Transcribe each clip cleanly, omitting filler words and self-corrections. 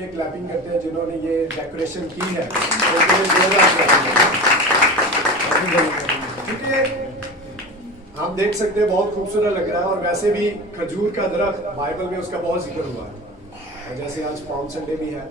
لیے کلیپنگ کرتے ہیں جنہوں نے یہ ڈیکوریشن کی ہے. کیونکہ ہم دیکھ سکتے ہیں بہت خوبصورت لگ رہا ہے, اور ویسے بھی کھجور کا درخت بائبل میں اس کا بہت ذکر ہوا ہے, جیسے آج پالم سنڈے بھی ہے,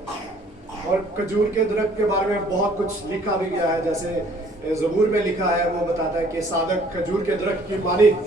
اور کھجور کے درخت کے بارے میں بہت کچھ لکھا بھی گیا ہے. جیسے زبور میں لکھا ہے, وہ بتاتا ہے کہ صادق کھجور کے درخت کی مانند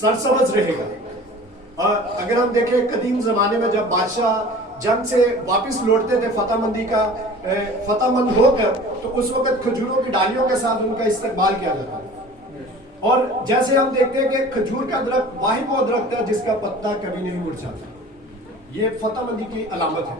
سرسبز رہے گا. اگر ہم دیکھیں قدیم زمانے میں جب بادشاہ جنگ سے واپس لوٹتے تھے فتح مند ہو کر, تو اس وقت کھجوروں کی ڈالیوں کے ساتھ ان کا استقبال کیا جاتا ہے. اور جیسے ہم دیکھتے ہیں کہ کھجور کا درخت واحد وہ درخت ہے جس کا پتا کبھی نہیں مرجھاتا, یہ فتح مندی کی علامت ہے.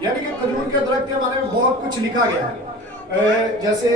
یعنی کہ کھجور کے درخت کے بارے میں بہت کچھ لکھا گیا ہے. جیسے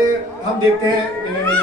ہم دیکھتے ہیں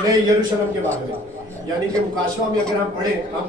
نئے یروشلم کے بارے میں, یعنی کہ مکاشفہ میں اگر ہم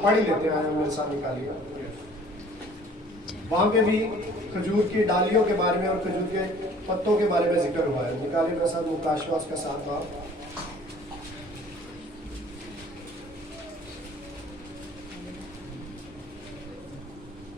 پڑھ ہی لیتے ہیں, میرے ساتھ نکالیے, وہاں پہ بھی کھجور کی ڈالیوں کے بارے میں اور کھجور کے پتوں کے بارے میں ذکر ہوا ہے. نکالیے میرے ساتھ مکاشفہ اس کا 7 باب,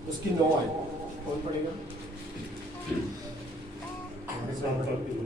اس کی 9 آیت. کون پڑھے گا؟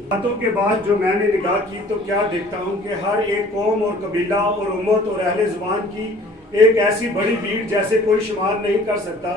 باتوں کے بعد جو میں نے نگاہ کی تو کیا دیکھتا ہوں کہ ہر ایک قوم اور قبیلہ اور امت اور اہل زبان کی ایک ایسی بڑی بھیڑ جیسے کوئی شمار نہیں کر سکتا,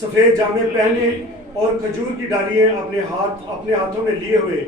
سفید جامے پہنے اور کھجور کی ڈالیاں اپنے ہاتھوں میں لیے ہوئے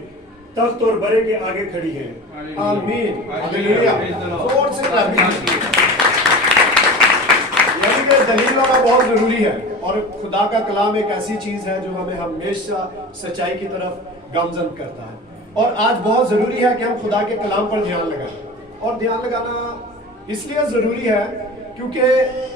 تخت اور برے کے آگے کھڑی ہیں. آمین, ہاللیلویہ, زور سے دلیل ہونا بہت ضروری ہے. اور خدا کا کلام ایک ایسی چیز ہے جو ہمیں ہمیشہ سچائی کی طرف گامزن کرتا ہے. اور آج بہت ضروری ہے کہ ہم خدا کے کلام پر دھیان لگائیں. اور دھیان لگانا اس لیے ضروری ہے کیونکہ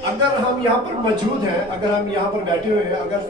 اگر ہم یہاں پر موجود ہیں, اگر ہم یہاں پر بیٹھے ہوئے ہیں, اگر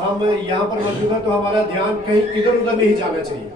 ہم یہاں پر موجود ہیں, تو ہمارا دھیان کہیں ادھر ادھر نہیں جانا چاہیے.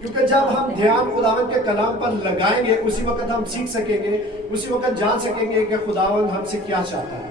کیونکہ جب ہم دھیان خداوند کے کلام پر لگائیں گے, اسی وقت ہم سیکھ سکیں گے, اسی وقت جان سکیں گے کہ خداوند ہم سے کیا چاہتا ہے,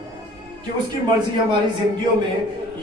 کہ اس کی مرضی ہماری زندگیوں میں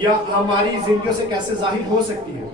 یا ہماری زندگیوں سے کیسے ظاہر ہو سکتی ہے.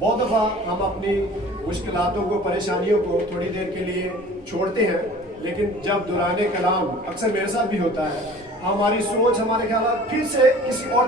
بہت دفعہ ہم اپنی مشکلاتوں کو, پریشانیوں کو تھوڑی دیر کے لیے چھوڑتے ہیں, لیکن جب دوران کلام, اکثر میرے ساتھ بھی ہوتا ہے, ہماری سوچ, ہمارے خیالات پھر سے کسی اور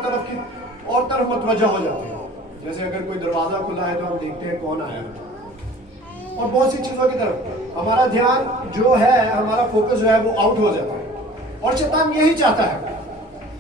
طرف متوجہ ہو جاتے ہیں. جیسے اگر کوئی دروازہ کھلا ہے تو ہم دیکھتے ہیں کون آیا ہے, اور بہت سی چیزوں کی طرف ہمارا دھیان جو ہے, ہمارا فوکس جو ہے وہ آؤٹ ہو جاتا ہے. اور شیطان یہی چاہتا ہے,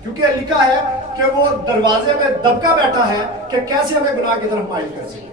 کیونکہ لکھا ہے کہ وہ دروازے میں دبکا بیٹھا ہے کہ کیسے ہمیں گناہ کی طرف مائل کر سکے.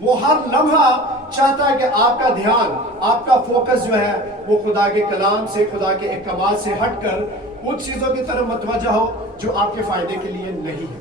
وہ ہر لمحہ چاہتا ہے کہ آپ کا دھیان, آپ کا فوکس جو ہے وہ خدا کے کلام سے, خدا کے احکامات سے ہٹ کر ان چیزوں کی طرف متوجہ ہو جو آپ کے فائدے کے لیے نہیں ہے.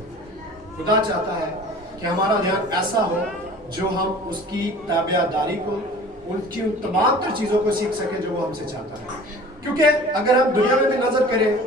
خدا چاہتا ہے کہ ہمارا دھیان ایسا ہو جو ہم اس کی تابعداری کو, ان کی ان تمام تر چیزوں کو سیکھ سکیں جو وہ ہم سے چاہتا ہے. کیونکہ اگر ہم دنیا میں بھی نظر کریں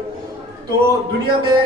تو دنیا میں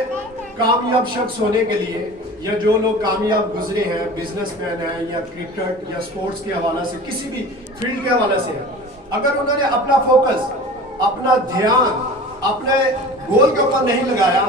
کامیاب شخص ہونے کے لیے, یا جو لوگ کامیاب گزرے ہیں, بزنس مین ہیں یا کرکٹ یا سپورٹس کے حوالے سے, کسی بھی فیلڈ کے حوالے سے ہیں, اگر انہوں نے اپنا فوکس, اپنا دھیان اپنے گول کے اوپر نہیں لگایا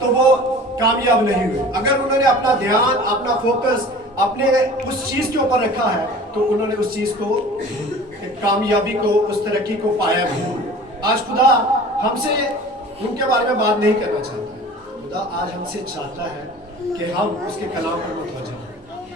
تو وہ کامیاب نہیں ہوئے. اگر انہوں نے اپنا دھیان, اپنا فوکس اپنے اس چیز کے اوپر رکھا ہے تو انہوں نے اس چیز کو, کامیابی کو, اس ترقی کو پایا بھی. آج خدا ہم سے ان کے بارے میں بات نہیں کرنا چاہتا ہے. خدا آج ہم سے چاہتا ہے کہ ہم اس کے کلام پر متوجہ ہوں.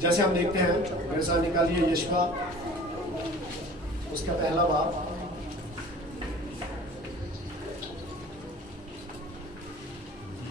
جیسے ہم دیکھتے ہیں, میرے ساتھ نکالیے یشوع اس کا 1 باب,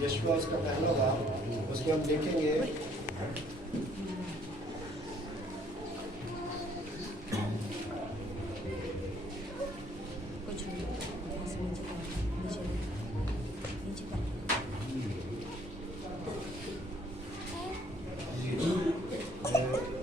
یشوع اس کا 1 باب, اس میں ہم دیکھیں گے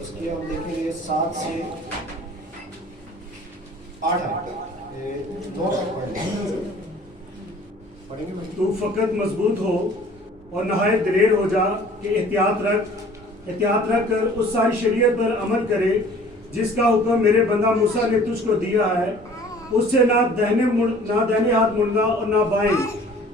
اس کی ہم دیکھیں گے 7 سے 8 پڑھیں گے. تو فقط مضبوط ہو اور نہایت دلیر ہو جا کہ احتیاط رکھ کر اس ساری شریعت پر عمل کرے جس کا حکم میرے بندہ موسیٰ نے تجھ کو دیا ہے. اس سے نہ دہنے ہاتھ مڑنا اور نہ بائیں,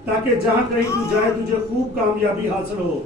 تاکہ جہاں کہیں تو جائے تجھے خوب کامیابی حاصل ہو.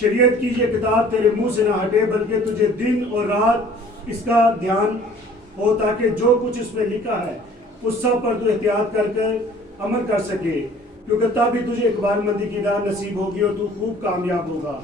شریعت کی یہ کتاب تیرے منہ سے نہ ہٹے, بلکہ تجھے دن اور رات اس کا دھیان ہو, تاکہ جو کچھ اس میں لکھا ہے اس سب پر تو احتیاط کر عمل کر سکے, کیونکہ تب ہی تجھے اقبال مندی کی راہ نصیب ہوگی اور تو خوب کامیاب ہوگا.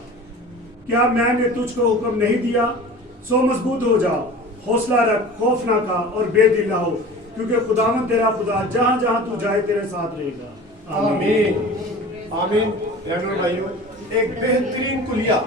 क्या मैंने तुझको हुक्म नहीं दिया? सो मजबूत हो जा, हौसला रख, खौफ ना खा और बेदिल ना हो, क्योंकि खुदावंद तेरा खुदा जहाँ जहाँ तू जाए तेरे साथ रहेगा। आमीन आमीन। बहनों और भाइयों, एक बेहतरीन कुलिया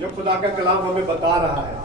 जो खुदा का कलाम हमें बता रहा है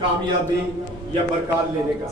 कामयाबी या बरकत लेने का।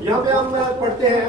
यहाँ पे हम पढ़ते हैं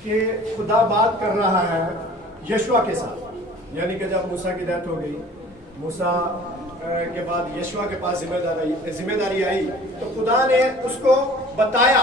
कि खुदा बात कर रहा है यशवा के साथ, यानी कि जब मूसा की डेथ हो गई, मूसा के बाद यशवा के पास जिम्मेदारी आई, तो खुदा ने उसको बताया,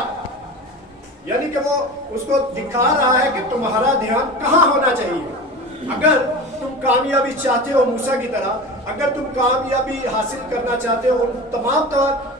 यानी कि वो उसको दिखा रहा है कि तुम्हारा ध्यान कहाँ होना चाहिए। अगर तुम कामयाबी चाहते हो मूसा की तरह, अगर तुम कामयाबी हासिल करना चाहते हो, तमाम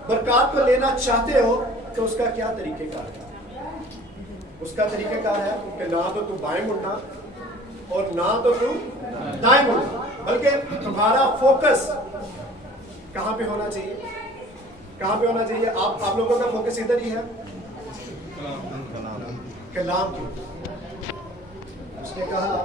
बरकत को लेना चाहते हो, तो उसका क्या तरीक़ेकार है? उसका तरीक़ेकार है कि ना तो तू बाएं मुड़ना और ना तो तू दाएं मुड़ना, बल्कि तुम्हारा फोकस कहाँ पे होना चाहिए? कहाँ पे होना चाहिए? आप लोगों का फोकस इधर ही है, कलाम की। उसने कहा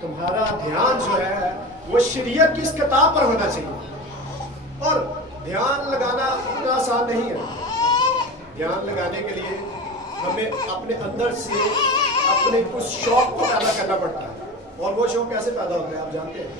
तुम्हारा ध्यान जो है वो शरीयत की इस किताब पर होना चाहिए। और ध्यान लगाना इतना आसान नहीं है। ध्यान लगाने के लिए हमें अपने अंदर से अपने उस शौक को पैदा करना पड़ता है। और वो शौक कैसे पैदा होता है आप जानते हैं?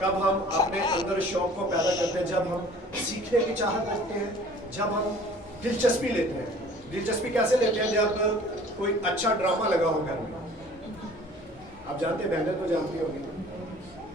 कब हम अपने अंदर शौक को पैदा करते हैं? जब हम सीखने की चाहत रखते हैं, जब हम दिलचस्पी लेते हैं। दिलचस्पी कैसे लेते हैं? जब कोई अच्छा ड्रामा लगा हो घर में, आप जानते हैं, बहनें तो जानती होगी,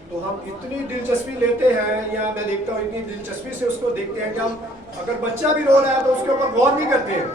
तो हम इतनी दिलचस्पी लेते हैं, या मैं देखता हूँ इतनी दिलचस्पी से उसको देखते हैं कि हम अगर बच्चा भी रो रहा है तो उसके ऊपर गौर नहीं करते हैं,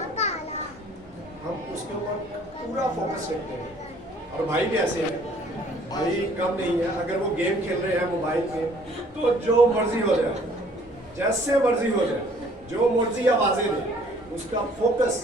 हम उसके ऊपर पूरा फोकस रखते हैं। और भाई भी ऐसे हैं, भाई कम नहीं है। अगर वो गेम खेल रहे हैं मोबाइल पे, तो जो मर्जी हो जाए, जैसे मर्जी हो जाए, जो मर्जी आवाजें दे, उसका फोकस,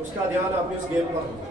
उसका ध्यान अपने उस गेम पर होगा।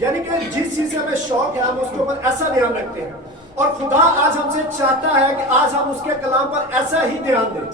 यानी कि जिस चीज से हमें शौक है हम उसके ऊपर ऐसा ध्यान रखते हैं। और खुदा आज हमसे चाहता है कि आज हम उसके कलाम पर ऐसा ही ध्यान दें,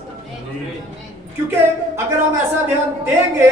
क्योंकि अगर हम ऐसा ध्यान देंगे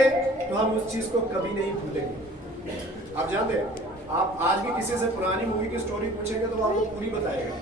तो हम उस चीज को कभी नहीं भूलेंगे। आप जानते हैं, आप आज भी किसी से पुरानी मूवी की स्टोरी पूछेंगे तो वो आपको पूरी बताएगा।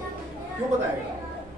क्यों बताएगा?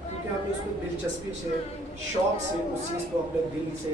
क्योंकि हमने उसको दिलचस्पी से, शौक से उस चीज को अपने दिल से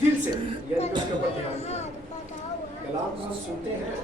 यानी कि उसके ऊपर ध्यान दें। कलाम को हम सुनते हैं,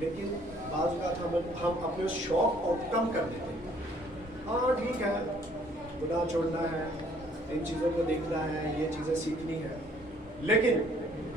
लेकिन बाज़ औक़ात हम अपने उस शौक को कम कर देते हैं। हाँ ठीक है, गुनाह छोड़ना है, इन चीज़ों को देखना है, ये चीज़ें सीखनी है, लेकिन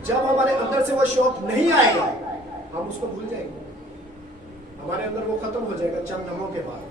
जब हमारे अंदर से वो शौक नहीं आएगा हम उसको भूल जाएंगे, हमारे अंदर वो खत्म हो जाएगा चंद लम्हों के बाद।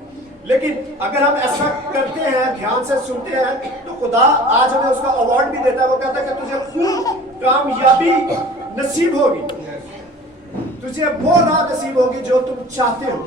लेकिन अगर हम ऐसा करते हैं, ध्यान से सुनते हैं, तो खुदा आज हमें उसका अवार्ड भी देता है। वो कहता है कि तुझे खूब कामयाबी नसीब होगी, तुझे वो राह नसीब होगी जो तुम चाहते हो,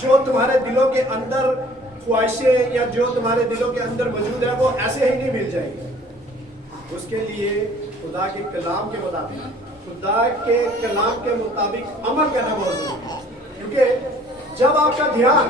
जो तुम्हारे दिलों के अंदर ख्वाहिशें या जो तुम्हारे दिलों के अंदर मौजूद है, वो ऐसे ही नहीं मिल जाएगी। उसके लिए खुदा के कलाम के मुताबिक, खुदा के कलाम के मुताबिक अमल करना बहुत जरूरी है। क्योंकि जब आपका ध्यान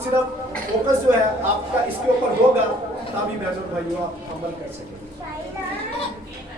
सिर्फ फोकस जो है आपका इसके ऊपर होगा, तभी बहनों भाइयों आप अमल कर सकेंगे,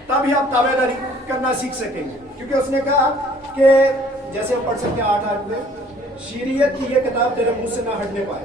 तभी आप ताबेदारी करना सीख सकेंगे। क्योंकि उसने कहा कि जैसे हम पढ़ सकते हैं 8 में, शरीयत की ये किताब तेरे मुंह से ना हटने पाए,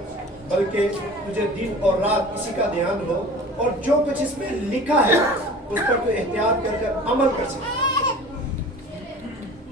बल्कि तुझे दिन और रात इसी का ध्यान हो, और जो कुछ इसमें लिखा है उस पर तो एहतियात कर अमल कर सके।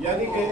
यानी कि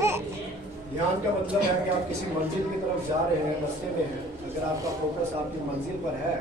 ध्यान का मतलब है कि आप किसी मंजिल की तरफ जा रहे हैं, रास्ते में हैं, अगर आपका फोकस आपकी मंजिल पर है,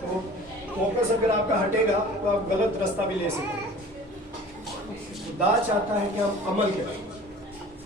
तो फोकस अगर आपका हटेगा तो आप गलत रास्ता भी ले सकते हैं। खुदा चाहता है कि हम अमल करें,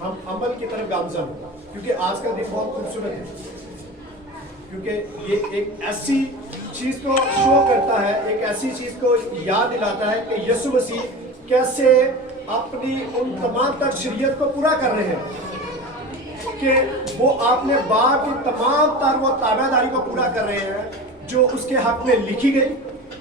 हम अमल की तरफ गामज़न हो। क्योंकि आज का दिन बहुत खूबसूरत है, क्योंकि ये एक ऐसी चीज़ को शो करता है, एक ऐसी चीज़ को याद दिलाता है कि यीशु मसीह कैसे अपनी उन तमाम तक शरीयत को पूरा कर रहे हैं, कि वो आपने बाप की तमाम तर वो ताबेदारी को पूरा कर रहे हैं जो उसके हक में लिखी गई,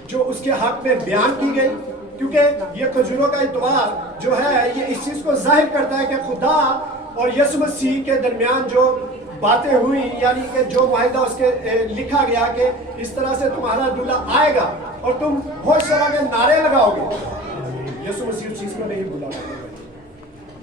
जो उसके हक में बयान की गई। क्योंकि ये खजूरों का इतवार जो है, ये इस चीज़ को जाहिर करता है कि खुदा और यीशु मसीह के दरमियान जो बातें हुई, यानी कि जो वायदा उसके लिखा गया कि इस तरह से तुम्हारा दूल्हा आएगा और तुम बहुत सारा के नारे लगाओगे, यीशु मसीह उस चीज़ को नहीं भूला।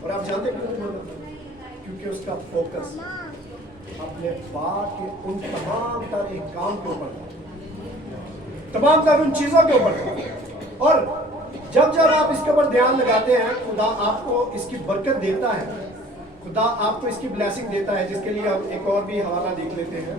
और आप जानते क्यों? क्योंकि उसका फोकस अपने बाप के उन तमाम तर एक काम के ऊपर था तमाम तर उन चीज़ों के ऊपर था। और जब जब आप इसके ऊपर ध्यान लगाते हैं, खुदा आपको इसकी बरकत देता है, खुदा आपको इसकी ब्लेसिंग देता है, जिसके लिए हम एक और भी हवाला देख लेते हैं।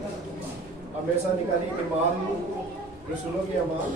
हमेशा निकालिए ईमान रसूलों के अमाल,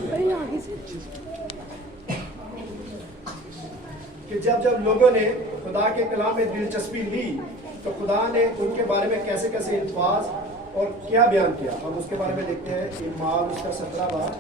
कि जब जब लोगों ने खुदा के कलाम में दिलचस्पी ली तो खुदा ने उनके बारे में कैसे कैसे अल्फाज और क्या बयान किया, हम उसके बारे में देखते हैं। ईमान उसका 17 बार,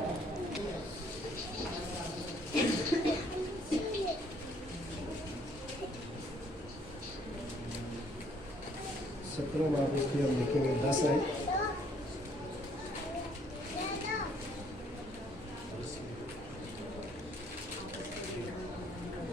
इसकी हम लिखेंगे 10 आए।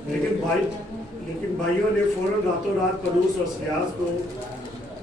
लेकिन भाइयों ने फौरन रातों रात पलूस और सियास को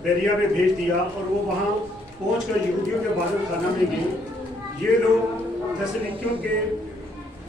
बेरिया में भेज दिया और वो वहाँ पहुंचकर यहूदियों के बादल खाना में गए। ये लोग थेसलुनीकियों के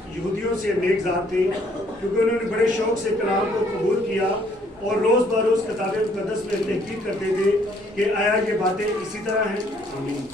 यहूदियों से नेकज़ात थे, क्योंकि उन्होंने बड़े शौक से कलाम को कबूल किया और रोज़ बरोज़ किताब मुक़द्दस में तहकीक करते थे कि आया ये बातें इसी तरह हैं।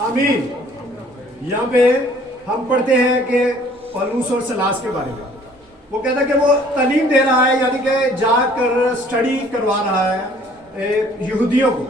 आमीन। यहाँ पे हम पढ़ते हैं कि पलूस और सलास के बारे में वो कहता है कि वो तालीम दे रहा है, यानी कि जाकर स्टडी करवा रहा है यहूदियों को।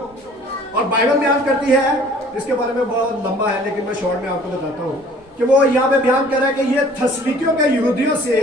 और बाइबल बयान करती है, इसके बारे में बहुत लंबा है लेकिन मैं शॉर्ट में आपको बताता हूँ कि वो यहाँ पे बयान कर रहा है कि ये थस्सलुनीकियों के यहूदियों से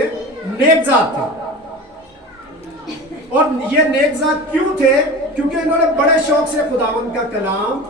नेकज़ात थे। और ये नेकज़ात क्यों थे? क्योंकि इन्होंने बड़े शौक से खुदावंद का कलाम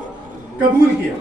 कबूल किया।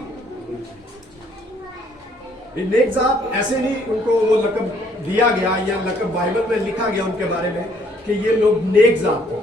नेकज़ात ऐसे नहीं उनको वो लक़ब दिया गया या लक़ब बाइबल में लिखा गया उनके बारे में कि ये लोग नेकज़ात थे।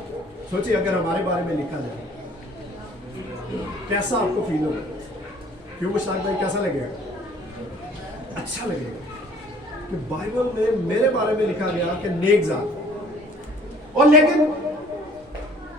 सोचिए अगर हमारे बारे में लिखा जाए कैसा आपको फील होगा? क्यों मुश्ताक भाई, कैसा लगेगा? अच्छा लगेगा कि बाइबल में मेरे बारे में लिखा गया कि नेकज़ात। और लेकिन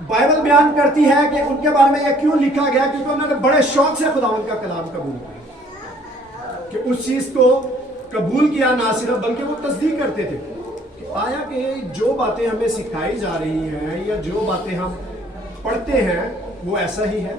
बाइबल बयान करती है कि उनके बारे में यह क्यों लिखा गया, क्योंकि उन्होंने बड़े शौक से खुदावंद का कलाम कबूल किया, कि उस चीज को कबूल किया, ना सिर्फ बल्कि वो तस्दीक करते थे कि आया कि जो बातें हमें सिखाई जा रही हैं या जो बातें हम पढ़ते हैं वो ऐसा ही है।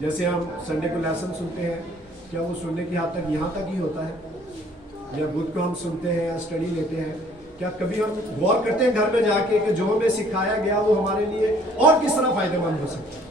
जैसे हम संडे को लेसन सुनते हैं, क्या वो सुनने की हद तक यहाँ तक ही होता है? या बुध को हम सुनते हैं या स्टडी लेते हैं, क्या कभी हम गौर करते हैं घर में जाके कि जो हमें सिखाया गया वो हमारे लिए और किस तरह फायदेमंद हो सकता है?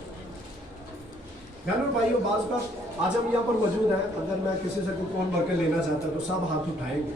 भाइयों, बाज़ का आज हम यहाँ पर मौजूद हैं, अगर मैं किसी से कौन बरकत लेना चाहता है तो सब हाथ उठाएंगे,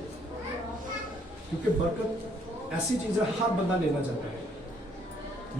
क्योंकि बरकत ऐसी चीज़ है हर बंदा लेना चाहता है,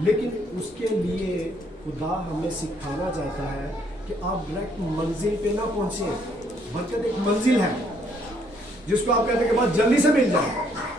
लेकिन उसके लिए खुदा हमें सिखाना चाहता है कि आप डायरेक्ट मंजिल पे ना पहुंचे। बरकत एक मंजिल है जिसको आप कहते हैं कि बहुत जल्दी से मिल जाए,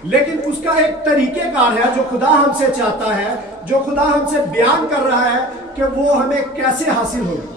लेकिन उसका एक तरीकेकार है जो खुदा हमसे चाहता है, जो खुदा हमसे बयान कर रहा है कि वो हमें कैसे हासिल होगी।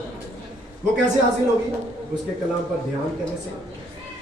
वो कैसे हासिल होगी? उसके कलाम पर ध्यान करने से,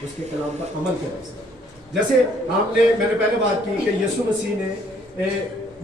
उसके कलाम पर अमल करने से। जैसे मैंने पहले बात की कि यीशु मसीह ने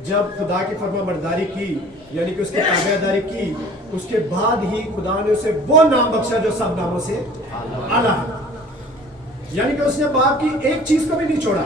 जब खुदा की फरमाबरदारी की, यानी कि उसकी ताबेदारी की, उसके बाद ही खुदा ने उसे वो नाम बख्शा जो सब नामों से आला है। यानी कि उसने बाप की एक चीज को भी नहीं छोड़ा।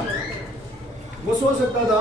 वो सोच सकता था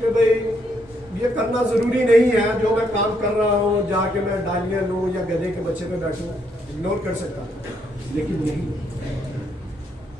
कि भाई ये करना जरूरी नहीं है, जो मैं काम कर रहा हूँ जाके मैं डालियाँ लूँ या गधे के बच्चे पे बैठूँ, इग्नोर कर सकता, लेकिन नहीं।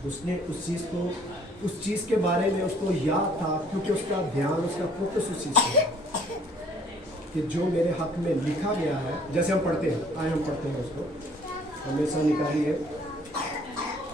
उसने उस चीज़ के बारे में उसको याद था, क्योंकि उसका ध्यान, उसका फोकस उस चीज़ पे कि जो मेरे हक में लिखा गया है। जैसे हम पढ़ते हैं, आए हम पढ़ते हैं उसको, हमेशा निकालिए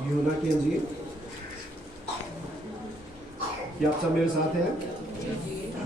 यूहन्ना की इंजील। क्या आप सब मेरे साथ हैं?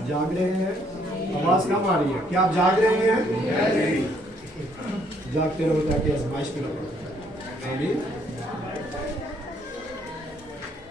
जाग रहे हैं? आवाज कम आ रही है, क्या आप जाग रहे हैं? जागते रहो ताकि आजमाइश में रहो। आमीन।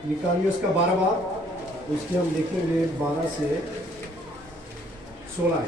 निकालिए उसका 12 बार, उसके हम देखेंगे 12 से 16 है।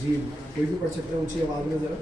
जी कोई भी पढ़ सकते हैं ऊंची आवाज में जरा।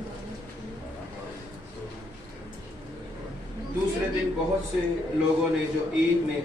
दूसरे दिन बहुत से लोगों ने जो ईद में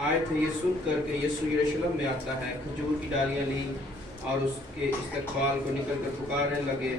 आए थे ये सुनकर के यीशु यरूशलेम में आता है, खजूर की डालियां ली और उसके इस्तकबाल को निकल कर पुकारने लगे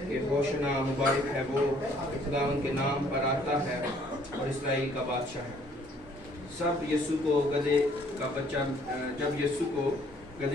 कि होशना, मुबारक है वो खुदावंद के नाम पर आता है और इस्राएल का बादशाह है। जब यीशु को गधे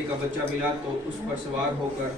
का बच्चा मिला तो उस पर सवार होकर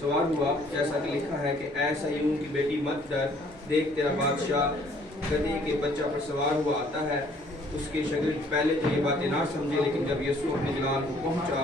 सवार हुआ, जैसा कि लिखा है कि ऐ सय्यून की बेटी मत डर, देख तेरा बादशाह गधे के बच्चा पर सवार हुआ आता है। उसके शागिर्द पहले तो ये बातें ना समझे, लेकिन जब यीशु अपने जलाल को पहुंचा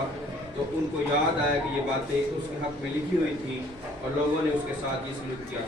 तो उनको याद आया कि ये बातें उसके हक में लिखी हुई थी और लोगों ने उसके साथ ये सलूक किया।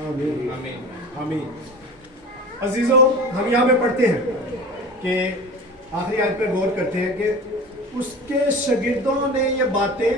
आमीन आमीन। आमीन। अजीजों, हम यहाँ पे पढ़ते हैं कि आखिरी आयत पर गौर करते हैं कि उसके शागिर्दों ने ये बातें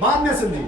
बाद में समझी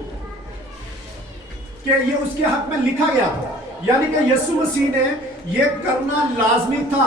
कि ये उसके हक में लिखा गया था, यानी कि यीशु मसीह ने ये करना लाजमी था,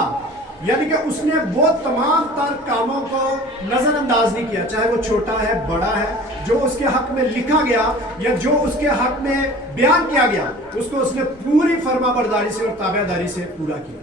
यानी कि उसने वो तमाम तर कामों को नजरअंदाज नहीं किया, चाहे वो छोटा है बड़ा है, जो उसके हक में लिखा गया या जो उसके हक में बयान किया गया उसको उसने पूरी फरमाबरदारी से और ताबेदारी से पूरा किया।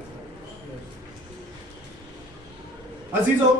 अजीजों,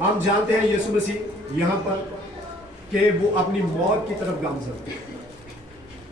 हम जानते हैं यीशु मसीह यहाँ पर कि वो अपनी मौत की तरफ गामजन थे,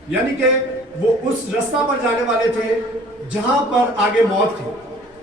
यानी कि वो उस रास्ता पर जाने वाले थे जहां पर आगे मौत थी।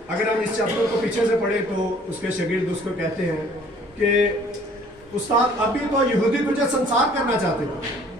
अगर हम इस चैप्टर को पीछे से पढ़े तो उसके शागिर्द उसको कहते हैं कि उस्ताद, अभी तो यहूदी तुझे संसार करना चाहते थे,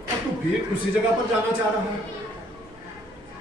अब तू फिर उसी जगह पर जाना चाह रहा है,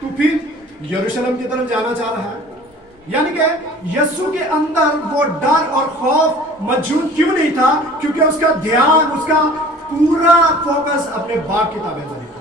तू फिर यरूशलेम की तरफ जाना चाह रहा है। यानी कि यीशु के अंदर वो डर और खौफ मौजूद क्यों नहीं था? क्योंकि उसका ध्यान, उसका पूरा फोकस अपने बाप की ताबेदारी पर,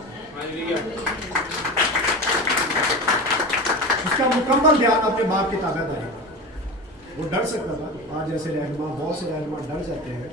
उसका मुकम्मल ध्यान अपने बाप की ताबेदारी पर। वो डर सकता था। आज ऐसे रहनुमा, बहुत से रहनुमा डर जाते हैं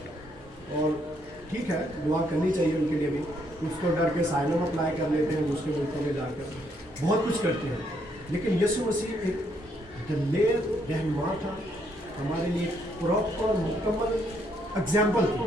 और ठीक है, दुआ करनी चाहिए उनके लिए भी। उसको डर के साइलम अप्लाई कर लेते हैं, दूसरे मुल्कों में जाकर बहुत कुछ करते हैं, लेकिन यीशु मसीह एक दिलेर रहनुमा था, हमारे लिए प्रॉपर मुकम्मल एग्जाम्पल था।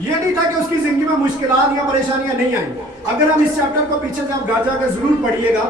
ये नहीं था कि उसकी जिंदगी में मुश्किलात या परेशानियां नहीं आई। अगर हम इस चैप्टर को पीछे से आप घर जाकर जरूर पढ़िएगा,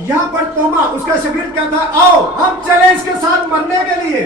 यहाँ पर तोमा उसका शागिर्द कहता है, आओ हम चले इसके साथ मरने के लिए,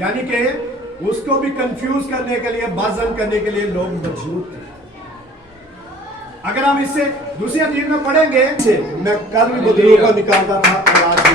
यानी कि उसको भी कंफ्यूज करने के लिए, बाज़न करने के लिए लोग मौजूद थे। अगर हम इससे दूसरी हदीस में पढ़ेंगे, मैं कल भी बदलों को निकालता था और आज भी।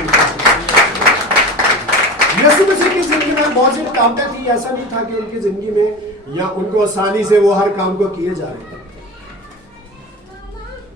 यीशु मसीह की जिंदगी में बहुत सी रुकावटें थी, ऐसा नहीं था कि उनकी जिंदगी में या उनको आसानी से वो हर काम को किए जा रहे थे,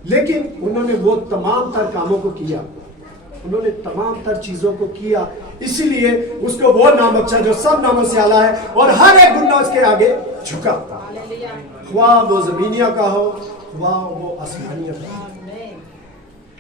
लेकिन उन्होंने वो तमाम तर कामों को किया, उन्होंने तमाम तर चीजों को किया, इसीलिए उसको वो नाम बख्शा जो सब नामों से आला है और हर एक गुनाह उसके आगे झुका, ख्वाह वो जमीनिया का हो, ख्वाह वो आसमानिया का हो।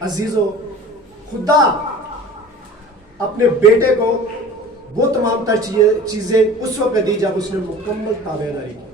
अजीजों, खुदा अपने बेटे को वो तमाम तर चीजें उस वक्त दी जब उसने मुकम्मल ताबेदारी की।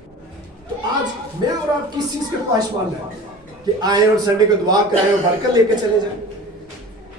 तो आज मैं और आप किस चीज के ख्वाहिशमंद हैं कि आए और संडे को दुआ कराएं और बरकत लेके चले जाएं?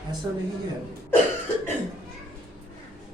ऐसा नहीं है।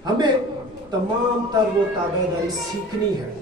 हमें तमाम तर वो ताबेदारी सीखनी है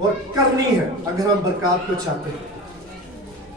और करनी है अगर हम बरकत को चाहते हैं,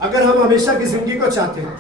अगर हम हमेशा की जिंदगी को चाहते हैं।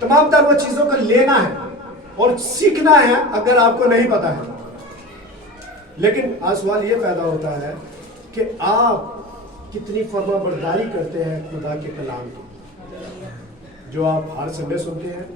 तमाम तर वो चीजों को लेना है और सीखना है अगर आपको नहीं पता है। लेकिन आज सवाल ये पैदा होता है कि आप कितनी फर्माबरदारी करते हैं खुदा के कलाम की, जो आप हर संडे सुनते हैं,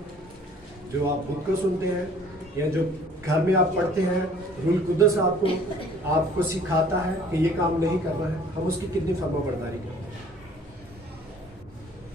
जो आप बुक को सुनते हैं, या जो घर में आप पढ़ते हैं, रूल कुदस आपको सिखाता है कि ये काम नहीं करना है, हम उसकी कितनी फर्माबरदारी करते हैं,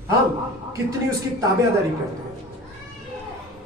हम कितनी उसकी ताबेदारी करते हैं।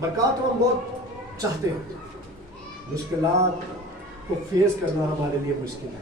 बरकत हम बहुत चाहते हैं, मुश्किलात को फेस करना हमारे लिए मुश्किल है,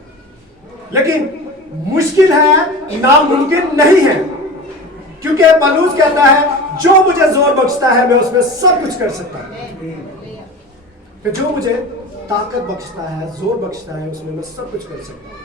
लेकिन मुश्किल है, नामुमकिन नहीं है, क्योंकि पौलुस कहता है जो मुझे जोर बख्शता है मैं उसमें सब कुछ कर सकता हूं। कि जो मुझे ताकत बख्शता है, जोर बख्शता है, उसमें मैं सब कुछ कर सकता हूं।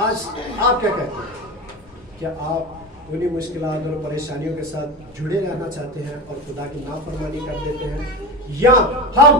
आज आप क्या कहते हैं? क्या आप उन्हीं मुश्किलात और परेशानियों के साथ जुड़े रहना चाहते हैं और खुदा की नाफरमानी कर देते हैं, या हम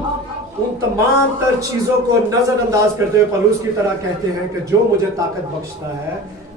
उन तमाम तर चीजों को नजरअंदाज करते हुए पौलुस की तरह कहते हैं कि जो मुझे ताकत बख्शता है,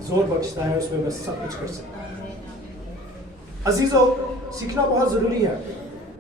जोर बख्शता है, उसमें मैं सब कुछ कर सकता हूं। अजीजों, सीखना बहुत जरूरी है,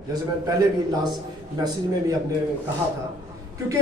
जैसे मैं पहले भी लास्ट मैसेज में भी आपने कहा था, क्योंकि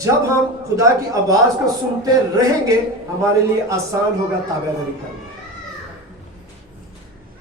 जब हम खुदा की आवाज को सुनते रहेंगे हमारे लिए आसान होगा ताबेदारी करना,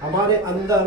हमारे अंदर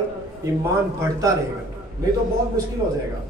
ईमान बढ़ता रहेगा, नहीं तो बहुत मुश्किल हो जाएगा।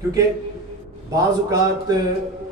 क्योंकि بعض اوقات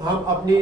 ہم اپنی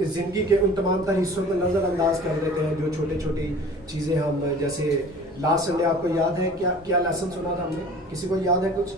زندگی کے ان تمام تر حصوں کو نظر انداز کر دیتے ہیں جو چھوٹی چھوٹی چیزیں ہم جیسے لاسٹ سنڈے آپ کو یاد ہے کیا لیسن سنا تھا ہم نے؟ کسی کو یاد ہے کچھ؟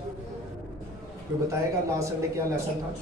کوئی بتائے گا لاسٹ سنڈے کیا لیسن تھا؟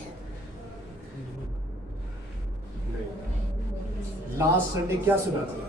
لاسٹ سنڈے کیا سنا تھا؟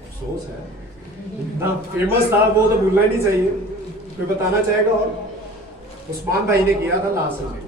افسوس ہے اتنا فیمس تھا وہ تو بھولنا ہی نہیں چاہیے. کوئی بتانا چاہے گا؟ اور عثمان بھائی نے کیا تھا لاسٹ سنڈے.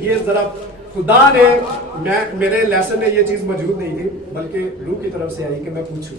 یہ ذرا خدا نے میرے لیسن میں یہ چیز موجود نہیں تھی بلکہ روح کی طرف سے آئی کہ میں پوچھوں.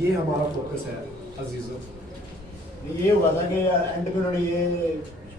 یہ ہمارا فوکس ہے عزیزوں. یہ ہوا تھا کہ اینڈ پہ انہوں نے یہ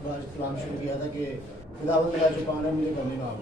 کلام شروع کیا تھا کہ خداوند میرا جو کام ہے مجھے کرنے کا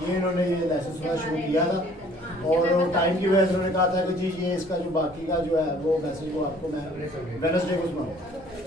یہ انہوں نے یہ لیسن سنا شروع کیا تھا اور ٹائم کی وجہ سے انہوں نے کہا تھا کہ جی یہ اس کا جو باقی کا جو ہے وہ میسج کو آپ کو میں ویڈنسڈے کو سناؤں.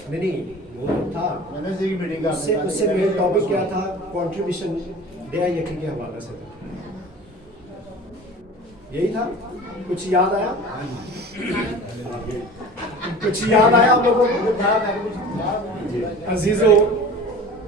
نہیں وہ تو تھا ویڈنسڈے کی میٹنگ کا اس سے میرا ٹاپک کیا تھا؟ کنٹریبیوشن دیا یقین کے حوالے سے یہی تھا. کچھ یاد آیا؟ کچھ یاد آیا آپ لوگوں کو؟ عزیزو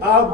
اب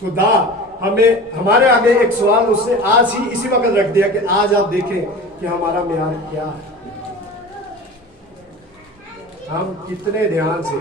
خدا ہمارے آگے ایک سوال اس سے آج ہی اسی وقت رکھ دیا کہ آج آپ دیکھیں کہ ہمارا معیار کیا ہے. ہم کتنے دھیان سے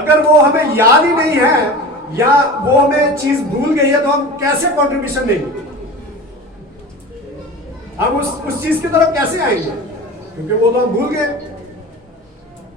اگر وہ ہمیں یاد ہی نہیں ہے یا وہ ہمیں چیز بھول گئی ہے تو ہم کیسے کنٹریبیوشن دیں گے؟ ہم اس چیز کی طرف کیسے آئیں گے؟ کیونکہ وہ تو ہم بھول گئے.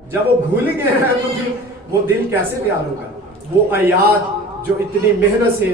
جب وہ بھول گئے ہیں تو پھر وہ دل کیسے پیار ہوگا؟ وہ آیات جو اتنی محنت سے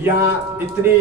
یا اتنی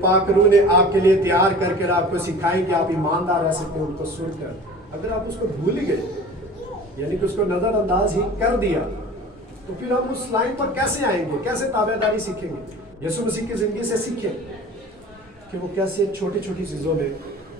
پاک روح نے آپ کے لیے تیار کر آپ کو سکھائیں کہ آپ ایماندار رہ سکتے ہیں ان کو سن کر، اگر آپ اس کو بھول گئے یعنی کہ اس کو نظر انداز ہی کر دیا تو پھر ہم اس لائن پر کیسے آئیں گے؟ کیسے تابع داری سیکھیں گے؟ یسوع مسیح کی زندگی سے سیکھیں کہ وہ کیسے چھوٹی چھوٹی چیزوں میں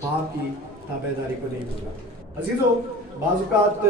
باپ کی تابع داری کو نہیں بھولا. عزیزو بعض اوقات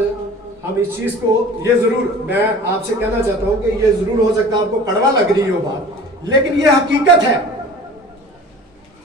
ہم اس چیز کو یہ ضرور میں آپ سے کہنا چاہتا ہوں کہ یہ ضرور ہو سکتا ہے آپ کو کڑوا لگ رہی ہو بات، لیکن یہ حقیقت ہے.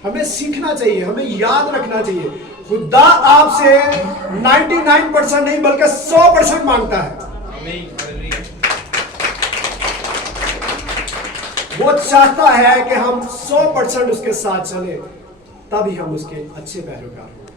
ہمیں سیکھنا چاہیے، ہمیں یاد رکھنا چاہیے خدا آپ سے 99% نہیں بلکہ 100% مانگتا ہے. وہ چاہتا ہے کہ ہم 100% اس کے ساتھ چلیں تبھی ہم اس کے اچھے پیروکار ہوں.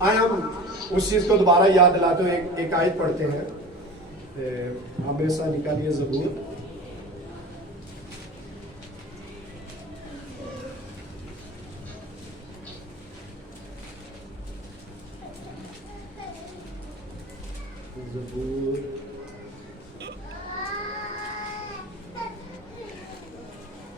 آئے ہم اس چیز کو دوبارہ یاد دلاتے ہوئے ایک آیت پڑھتے ہیں. ہمیشہ نکالیے زبور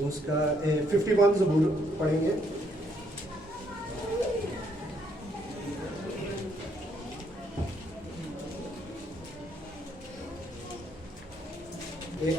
اس کا 51 زبور پڑھیں گے.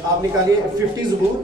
آپ نکالیے 50 زبور،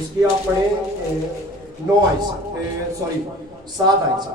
اس کی آپ پڑھیں 7 آیت سے،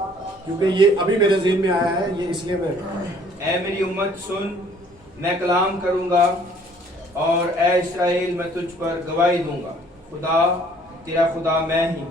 کیونکہ یہ ابھی میرے ذہن میں آیا ہے، یہ اس لیے میں اے میری امت سن، میں کلام کروں گا اور اے اسرائیل میں تجھ پر گواہی دوں گا. خدا تیرا خدا میں ہی،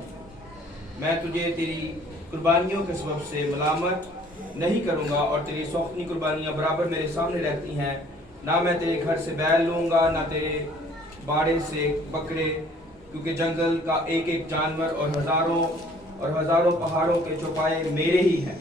میں تجھے تیری قربانیوں کے سبب سے ملامت نہیں کروں گا اور تیری سوختنی قربانیاں برابر میرے سامنے رہتی ہیں. نہ میں تیرے گھر سے بیل لوں گا نہ تیرے باڑے سے بکرے، کیونکہ جنگل کا ایک ایک جانور اور ہزاروں پہاڑوں کے چوپائے میرے ہی ہیں.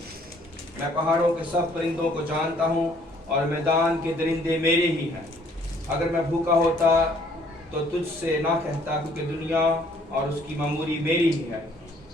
میں پہاڑوں کے سب پرندوں کو جانتا ہوں اور میدان کے درندے میرے ہی ہیں. اگر میں بھوکا ہوتا تو تجھ سے نہ کہتا، کیونکہ دنیا اور اس کی معموری میری ہی ہے.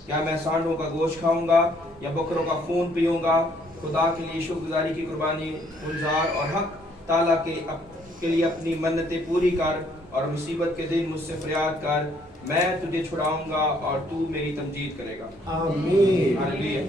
کیا میں سانڈوں کا گوشت کھاؤں گا یا بکروں کا خون پیوں گا؟ خدا کے لیے شکر گزاری کی قربانی گلزار اور حق تعالیٰ کے لیے اپنی منتیں پوری کر اور مصیبت کے دن مجھ سے فریاد کر. میں تجھے چھڑاؤں گا اور تو میری تمجید کرے گا. آمین ہاللیلویہ.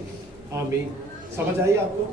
آمین. سمجھ آئی آپ کو؟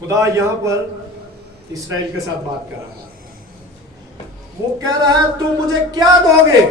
خدا یہاں پر اسرائیل کے ساتھ بات کر رہا ہے. وہ کہہ رہا ہے تم مجھے کیا دو گے؟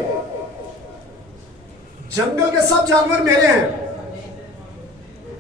جنگل کے سب جانور میرے ہیں،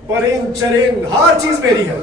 پرند چرند ہر چیز میری ہے.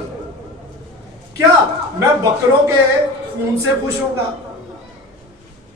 کیا میں بکروں کے خون سے خوش ہوں گا؟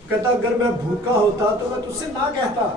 کہتا اگر میں بھوکا ہوتا تو میں تجھ سے نہ کہتا،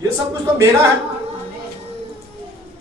یہ سب کچھ تو میرا ہے.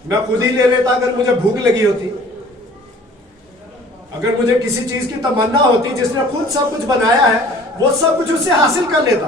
मैं खुद ही ले लेता अगर मुझे भूख लगी होती, अगर मुझे किसी चीज की तमन्ना होती, जिसने खुद सब कुछ बनाया है वो सब कुछ उससे हासिल कर लेता।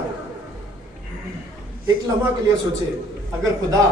एक लम्हा के लिए सोचे, अगर खुदा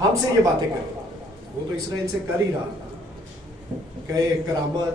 हमसे ये बातें करे, वो तो इसराइल से कर ही रहा, कहे करामत,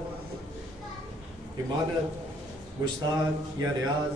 इमानत, मुश्ताक या रियाज,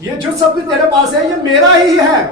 ये जो सब कुछ तेरे पास है ये मेरा ही है,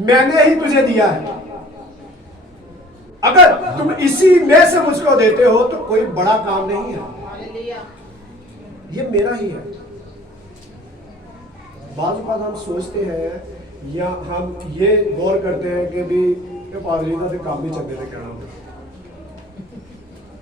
मैंने ही तुझे दिया है। अगर तुम इसी में से मुझको देते हो तो कोई बड़ा काम नहीं है, ये मेरा ही है। बाद बात हम सोचते हैं या हम ये गौर करते हैं कि भी पादरीदा से काम भी चलते थे कहना,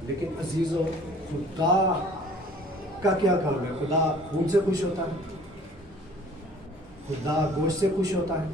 लेकिन अजीजों खुदा का क्या काम है? खुदा खून से खुश होता है, खुदा गोश्त से खुश होता है।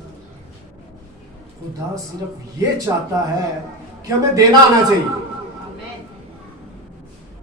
खुदा सिर्फ ये चाहता है कि हमें देना आना चाहिए,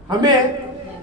हमें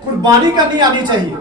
कुर्बानी करनी आनी चाहिए।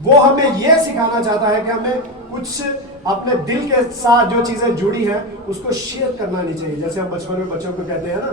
वो हमें ये सिखाना चाहता है कि हमें कुछ अपने दिल के साथ जो चीजें जुड़ी हैं उसको शेयर करना नहीं चाहिए। जैसे हम बचपन में बच्चों को कहते हैं ना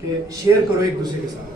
कि शेयर करो एक दूसरे के साथ,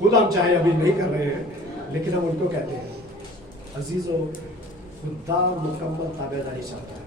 खुद हम चाहे अभी नहीं कर रहे हैं लेकिन हम उनको कहते हैं। अजीजों खुदा मुकम्मल ताबेदारी चाहता है,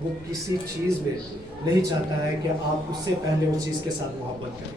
वो किसी चीज में नहीं चाहता है कि आप उससे पहले उस चीज के साथ मोहब्बत करें,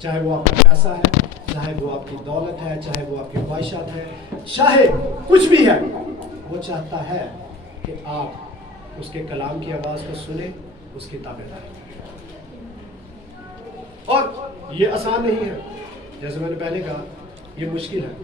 चाहे वो आपका पैसा है, चाहे वो आपकी दौलत है, चाहे वो आपकी ख्वाहिशात है, चाहे कुछ भी है। वो चाहता है कि आप उसके कलाम की आवाज को सुने, उसकी ताबेदारी करें। और ये आसान नहीं है, जैसे मैंने पहले कहा, ये मुश्किल है,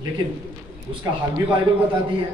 लेकिन उसका हल भी बाइबल बताती है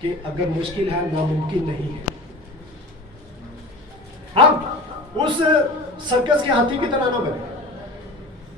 कि अगर मुश्किल है नामुमकिन नहीं है। हम उस सर्कस के हाथी की तरह ना बने।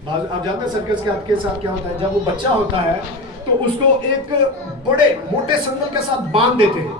आप जानते हैं सर्कस के हाथी के साथ क्या होता है? जब वो बच्चा होता है तो उसको एक बड़े मोटे संगल के साथ बांध देते हैं,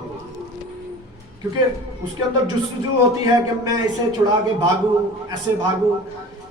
क्योंकि उसके अंदर जुस्तजू होती है कि मैं इसे छुड़ा के भागूं, ऐसे भागूं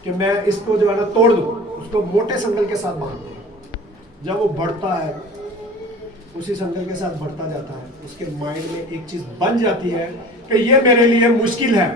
कि मैं इसको जो है ना तोड़ दूं। उसको मोटे संगल के साथ बांधते हैं। जब वो बढ़ता है, उसी संगल के साथ बढ़ता जाता है, उसके माइंड में एक चीज बन जाती है कि ये मेरे लिए मुश्किल है,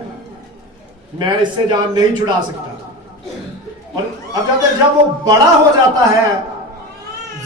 मैं इससे जान नहीं छुड़ा सकता। और अब जब वो बड़ा हो जाता है,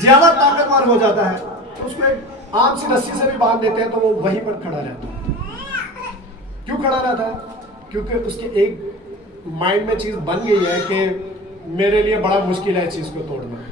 ज्यादा ताकतवर हो जाता है, तो उसको एक आम सी रस्सी से भी बांध देते हैं तो वो वहीं पर खड़ा रहता है। क्यों खड़ा रहता है? क्योंकि उसके एक माइंड में चीज बन गई है कि मेरे लिए बड़ा मुश्किल है इस चीज को तोड़ना।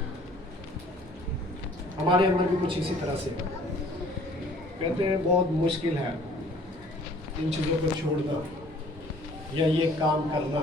हमारे अंदर भी कुछ इसी तरह से कहते हैं बहुत मुश्किल है इन चीज़ों को छोड़ना या ये काम करना,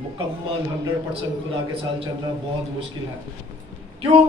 मुकम्मल 100% खुदा के साथ चलना बहुत मुश्किल है। क्यों?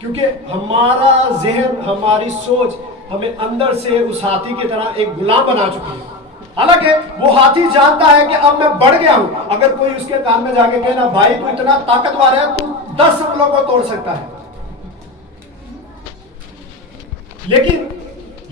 क्योंकि हमारा जहन, हमारी सोच हमें अंदर से उस हाथी की तरह एक गुलाम बना चुकी है। हालांकि वो हाथी जानता है कि अब मैं बढ़ गया हूं। अगर कोई उसके कान में जाके कहे ना भाई तू इतना ताकतवर है, तू 10 संगलों को तोड़ सकता है, लेकिन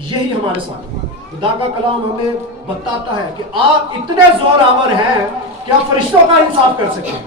यही हमारे साथ खुदा का कलाम हमें बताता है कि आप इतने जोरावर हैं कि आप फरिश्तों का इंसाफ कर सकते हैं,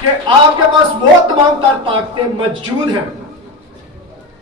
कि आपके पास वो तमाम तर ताकतें मौजूद हैं।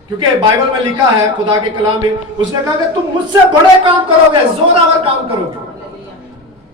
क्योंकि बाइबल में लिखा है, खुदा के कलाम में उसने कहा कि तुम मुझसे बड़े काम करोगे, जोरावर काम करोगे।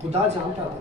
खुदा जानता था,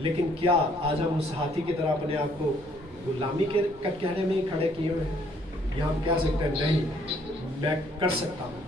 लेकिन क्या आज हम उस हाथी की तरह अपने आप को गुलामी के कटघरे में ही खड़े किए हुए हैं? या हम कह सकते हैं नहीं, मैं कर सकता हूं,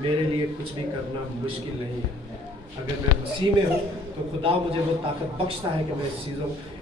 मेरे लिए कुछ भी करना मुश्किल नहीं है। अगर मैं मसीह में हूं तो खुदा मुझे वो ताकत बख्शता है कि मैं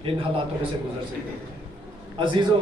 इन हालातों में से गुजर सकूं। अजीजों,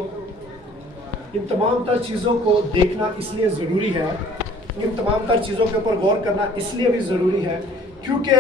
इन तमाम तर चीज़ों को देखना इसलिए ज़रूरी है, इन तमाम तर चीज़ों के ऊपर गौर करना इसलिए भी ज़रूरी है क्योंकि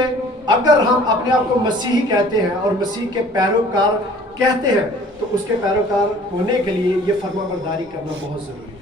अगर हम अपने आप को मसीही कहते हैं और मसीह के पैरोकार कहते हैं तो उसके पैरोकार होने के लिए ये फर्माबरदारी करना बहुत ज़रूरी है,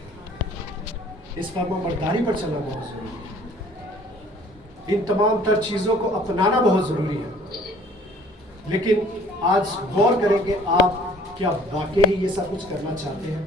इस फर्माबरदारी पर चलना बहुत ज़रूरी है, इन तमाम तर चीज़ों को अपनाना बहुत ज़रूरी है। लेकिन आज गौर करें कि आप क्या वाकई ही ये सब कुछ करना चाहते हैं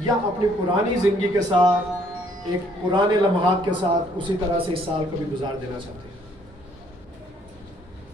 या अपनी पुरानी ज़िंदगी के साथ, एक पुराने लम्हात के साथ उसी तरह से इस साल को भी गुजार देना चाहते हैं।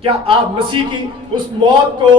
क्या आप मसीह की उस मौत को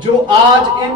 जो आज इन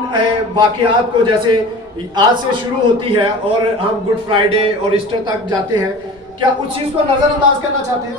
वाक़यात को जैसे आज से शुरू होती है और हम गुड फ्राइडे और ईस्टर तक जाते हैं, क्या उस चीज को नजरअंदाज करना चाहते हैं?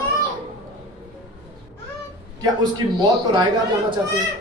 क्या उसकी मौत को रायगा जाना चाहते हैं?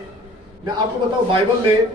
मैं आपको बताऊं, बाइबल में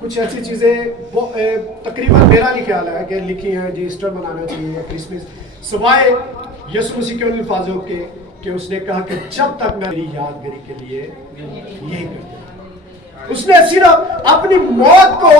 कुछ ऐसी चीजें वो तकरीबन मेरा नहीं ख्याल है कि लिखी हैं जी ईस्टर मनाना चाहिए या क्रिसमस, सिवाय यीशु मसीह के उन अल्फाजों के कि उसने कहा कि जब तक मैं मेरी यादगारी के लिए यही करता हूं। उसने सिर्फ अपनी मौत को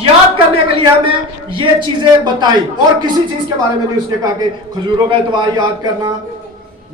याद करने के लिए हमें ये चीजें बताई और किसी चीज के बारे में नहीं उसने कहा कि खजूरों का इतवार याद करना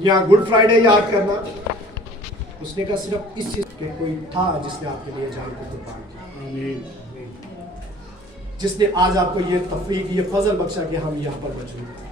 या गुड फ्राइडे याद करना। उसने कहा सिर्फ इस चीज के कोई था जिसने आपके लिए जान को कुर्बान किया, जिसने आज आपको ये तफरीक ये फजल बख्शा कि हम यहाँ पर मौजूद हैं।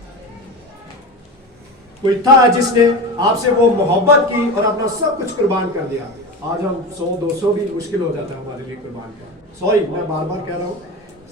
कोई था जिसने आपसे वो मोहब्बत की और अपना सब कुछ कुर्बान कर दिया। आज हम 100-200 भी मुश्किल हो जाता है हमारे लिए कुर्बान करना। सॉरी, मैं बार बार कह रहा हूँ,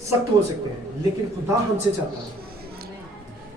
सख्त हो सकते हैं, लेकिन खुदा हमसे चाहता है,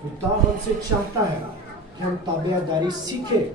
खुदा हमसे चाहता है कि हम ताबेदारी सीखें,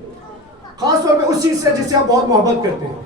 खास तौर पे उस चीज से जिससे आप बहुत मोहब्बत करते हैं,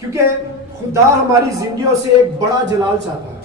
क्योंकि खुदा हमारी जिंदगियों से एक बड़ा जलाल चाहता है,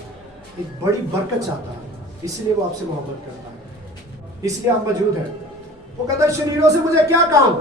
एक बड़ी बरकत चाहता है, इसलिए वो आपसे मोहब्बत करता है, इसलिए आप मौजूद हैं। वो कहता है शरीरों से मुझे क्या काम।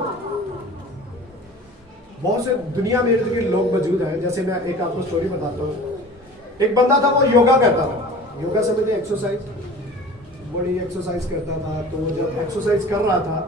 बहुत से दुनिया में इर्द गिर्द लोग मौजूद हैं, जैसे मैं एक आपको स्टोरी बताता हूँ। एक बंदा था, वो योगा करता था, योगा समझते एक्सरसाइज, बड़ी एक्सरसाइज करता था। तो जब एक्सरसाइज कर रहा था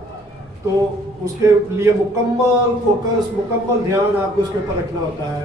तो उसके लिए मुकम्मल फोकस, मुकम्मल ध्यान आपको उसके ऊपर रखना होता है,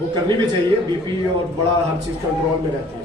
वो करनी भी चाहिए, बीपी और बड़ा हर चीज़ कंट्रोल में रहती है।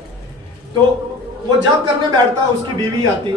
तो वो जब करने बैठता उसकी बीवी आती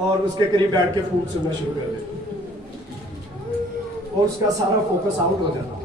और उसके करीब बैठ के फूट सुनना शुरू कर देती और उसका सारा फोकस आउट हो जाता,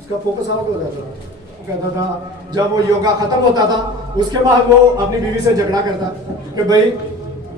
उसका फोकस आउट हो जाता। वो कहता था जब वो योगा खत्म होता था उसके बाद वो अपनी बीवी से झगड़ा करता कि भाई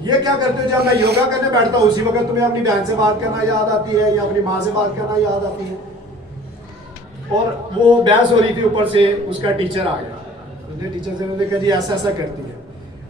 ये क्या करते हो, जब मैं योगा करने बैठता हूँ उसी वक्त तुम्हें अपनी बहन से बात करना याद आती है या अपनी माँ से बात करना याद आती है। और वो बहस हो रही थी, ऊपर से उसका टीचर आ गया, उसने टीचर से उन्होंने कहा जी ऐसा ऐसा करती है।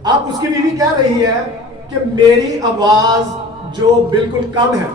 अब उसकी बीवी कह रही है कि मेरी आवाज जो बिल्कुल कम है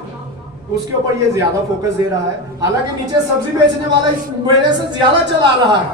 उसके ऊपर ये ज्यादा फोकस दे रहा है, हालांकि नीचे सब्जी बेचने वाला इस मेरे से ज्यादा चला रहा है,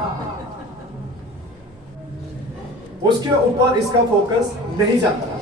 उसके ऊपर इसका फोकस नहीं जाता।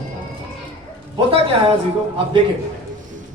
होता क्या है अजीजों, आप देखें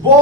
वो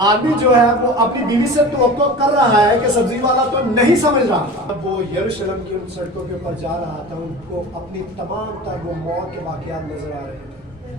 आदमी जो है वो अपनी बीवी से तवक्को कर रहा है कि सब्जी वाला तो नहीं समझ रहा। अब वो यरूशलेम की उन सड़कों के ऊपर जा रहा था, उनको अपनी तमाम तर वो मौत के वाकयात नजर आ रहे थे,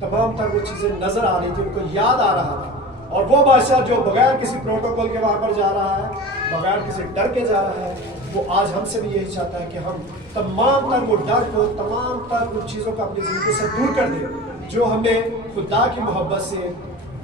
तमाम तर वो चीजें नजर आ रही थी, उनको याद आ रहा था। और वो बादशाह जो बगैर किसी प्रोटोकॉल के वहां पर जा रहा है, बगैर किसी डर के जा रहा है, वो आज हमसे भी यही चाहता है कि हम तमाम तर वो डर को, तमाम तर उन चीजों को अपनी जिंदगी से दूर कर दें जो हमें खुदा की मोहब्बत से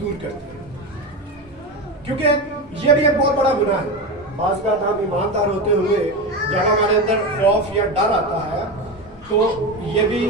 दूर करती है। क्योंकि ये भी एक बहुत बड़ा गुनाह है। बाज़ बात हम ईमानदार होते हुए जब हमारे अंदर खौफ या डर आता है तो ये भी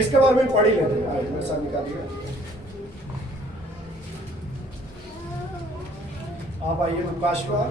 इसके बारे में पढ़ ही लेते हैं। ऐसा निकालिए, आप आइए मुकाशवा,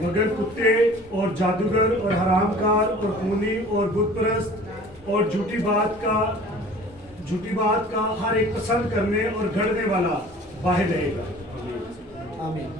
मगर कुत्ते और जादूगर और हरामकार और खूनी और बुतपरस्त और झूठी बात का हर एक पसंद करने और गढ़ने वाला बाहर रहेगा। आमीन।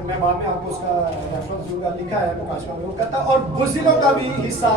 मैं बाद में आपको उसका रेफरेंस दूंगा, लिखा है मुकाशवा में, वो कहता और बुज़दिलों का भी हिस्सा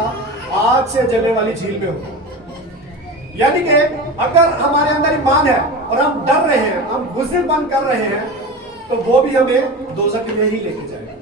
आग से जलने वाली झील में हो। यानी कि अगर हमारे अंदर ईमान है और हम डर रहे हैं, हम बुज़दिल बन कर रहे हैं, तो वो भी हमें दोज़ख में ही लेके जाएगा।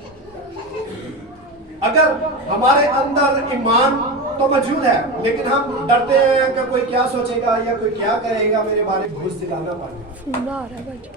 अगर हमारे अंदर ईमान तो मौजूद है लेकिन हम डरते हैं कि कोई क्या सोचेगा या कोई क्या करेगा मेरे बारे में, बुज़दिलाना पड़ेगा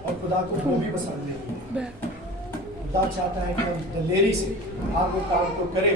और खुदा को वो भी पसंद नहीं। खुदा चाहता है कि हम दलेरी से आप वो काम को करें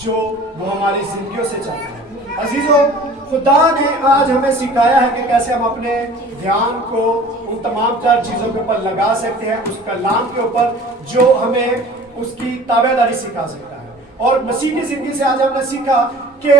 जो वो हमारी जिंदगियों से चाहता है। अजीजों, खुदा ने आज हमें सिखाया है कि कैसे हम अपने ध्यान को उन तमाम तर चीज़ों के ऊपर लगा सकते हैं, उस कलाम के ऊपर जो हमें उसकी ताबेदारी सिखा सकता है। और मसीह की ज़िंदगी से आज हमने सीखा कि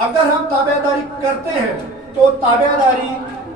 अगर हम ताबेदारी करते हैं तो ताबेदारी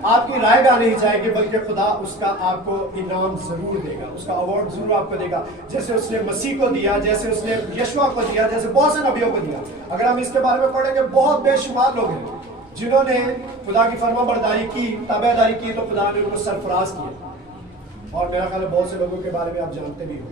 आपकी रायगा नहीं जाएगी, बल्कि खुदा उसका आपको इनाम जरूर देगा, उसका अवार्ड जरूर आपको देगा, जैसे उसने मसीह को दिया, जैसे उसने यशुआ को दिया, जैसे बहुत से नबियों को दिया। अगर हम इसके बारे में पढ़ेंगे, बहुत बेशुमार लोग हैं जिन्होंने खुदा की फरमाबरदारी की, ताबेदारी की, तो खुदा ने उनको सरफराज किया। और मेरा ख्याल है बहुत से लोगों के बारे में आप जानते भी हो।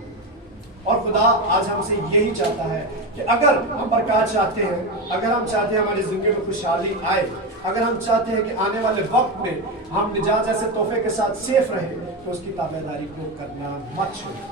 और खुदा आज हमसे यही चाहता है कि अगर हम बरकत चाहते हैं, अगर हम चाहते हैं हमारी जिंदगी में खुशहाली आए, अगर हम चाहते हैं कि आने वाले वक्त में हम निजात जैसे तोहफे के साथ सेफ रहें, तो उसकी ताबेदारी को करना मत छोड़िए,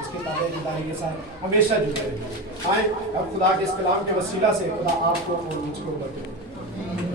उसकी ताबेदारी के साथ हमेशा जुड़े रहें। आए अब खुदा के इस कलाम के वसीला से खुदा आपको और मुझको बरकत दे।